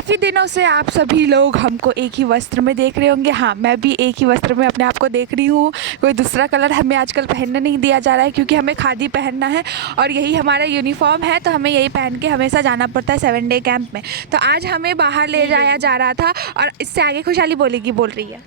काफ़ी दिनों से आप सभी लोग हमको एक ही वस्त्र में देख रहे होंगे। हाँ, मैं भी एक ही वस्त्र में अपने आप को देख रही हूँ। कोई दूसरा कलर हमें आजकल पहनने नहीं दिया जा रहा है क्योंकि हमें खादी पहनना है और यही हमारा यूनिफॉर्म है, तो हमें यही पहन के हमेशा जाना पड़ता है 7 डे कैंप में। तो आज हमें बाहर ले जाया जा रहा था और इससे आगे खुशहाली बोल रही है।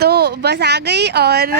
तो बस आ गई और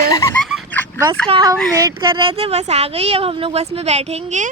बस का हम वेट कर रहे थे, बस आ गई। अब हम लोग बस में बैठेंगे।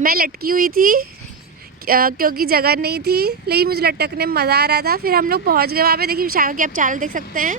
मैं लटकी हुई थी क्योंकि जगह नहीं थी, लेकिन मुझे लटकने में मज़ा आ रहा था। फिर हम लोग पहुंच गए वहाँ पे। देखिए विशाखा की आप चाल देख सकते हैं।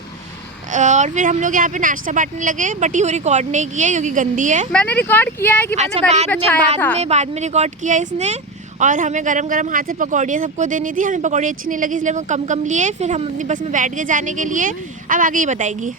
और फिर हम लोग यहाँ पे नाश्ता बांटने लगे, बट ये रिकॉर्ड नहीं किया क्योंकि गंदी है। मैंने रिकॉर्ड किया है कि मैंने दरी पे छाया था। बाद में रिकॉर्ड किया इसने। और हमें गरम गरम हाथ से पकौड़ियाँ सबको देनी थी। हमें पकौड़ी अच्छी नहीं लगी, इसलिए हम कम कम लिए। फिर हम अपनी बस में बैठ गए जाने के लिए। अब आगे ही बताएगी।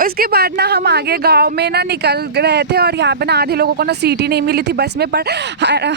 उसके बाद ना हम आगे गांव में ना निकल रहे थे और यहाँ पे ना आधे लोगों को ना सीट ही नहीं मिली थी बस में, पर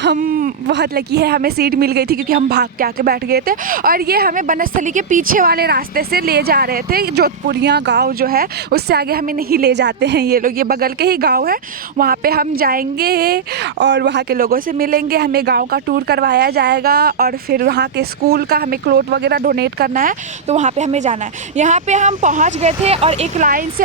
हम बहुत लकी है, हमें सीट मिल गई थी क्योंकि हम भाग के आके बैठ गए थे। और ये हमें बनस्थली के पीछे वाले रास्ते से ले जा रहे थे। जोधपुरिया गांव जो है उससे आगे हमें नहीं ले जाते हैं ये लोग। ये बगल के ही गाँव है, वहाँ पर हम जाएंगे और वहाँ के लोगों से मिलेंगे। हमें गाँव का टूर करवाया जाएगा और फिर वहाँ के स्कूल का हमें क्लोथ वगैरह डोनेट करना है, तो वहाँ पर हमें जाना है। यहाँ पर हम पहुँच गए थे और एक लाइन से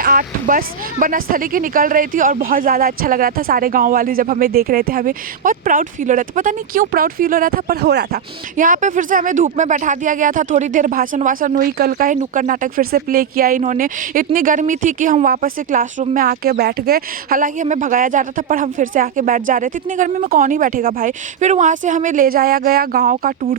8 बस बनस्थली की निकल रही थी और बहुत ज़्यादा अच्छा लग रहा था। सारे गांव वाले जब हमें देख रहे थे, हमें बहुत प्राउड फील हो रहा था। पता नहीं क्यों प्राउड फील हो रहा था, पर हो रहा था। यहाँ पे फिर से हमें धूप में बैठा दिया गया था। थोड़ी देर भाषण वासन हुई, कल का ही नुक्कड़ नाटक फिर से प्ले किया इन्होंने। इतनी गर्मी थी कि हम वापस से क्लासरूम में आके बैठ गए। हालांकि हमें भगाया जा रहा था, पर हम फिर से आके बैठ जा रहे थे। इतनी गर्मी में कौन ही बैठेगा भाई। फिर वहाँ से हमें ले जाया गया गाँव का टूर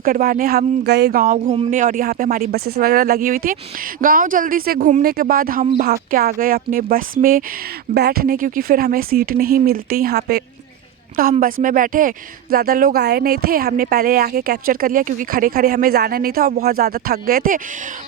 करवाने। हम गए गाँव घूमने और यहाँ पर हमारी बसेस वगैरह लगी हुई थी। गाँव जल्दी से घूमने के बाद हम भाग के आ गए अपने बस में बैठने, क्योंकि फिर हमें सीट नहीं मिलती यहाँ पे। तो हम बस में बैठे, ज़्यादा लोग आए नहीं थे। हमने पहले आके कैप्चर कर लिया क्योंकि खड़े खड़े हमें जाना नहीं था और बहुत ज़्यादा थक गए थे।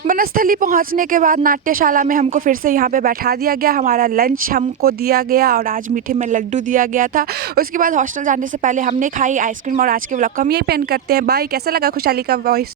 बनस्थली पहुँचने के बाद नाट्यशाला में हमको फिर से यहाँ पे बैठा दिया गया। हमारा लंच हमको दिया गया और आज मीठे में लड्डू दिया गया था। उसके बाद हॉस्टल जाने से पहले हमने खाई आइसक्रीम। और आज के व्लॉग को हम यही पेन करते हैं। बाय। कैसा लगा खुशहाली का वॉइस?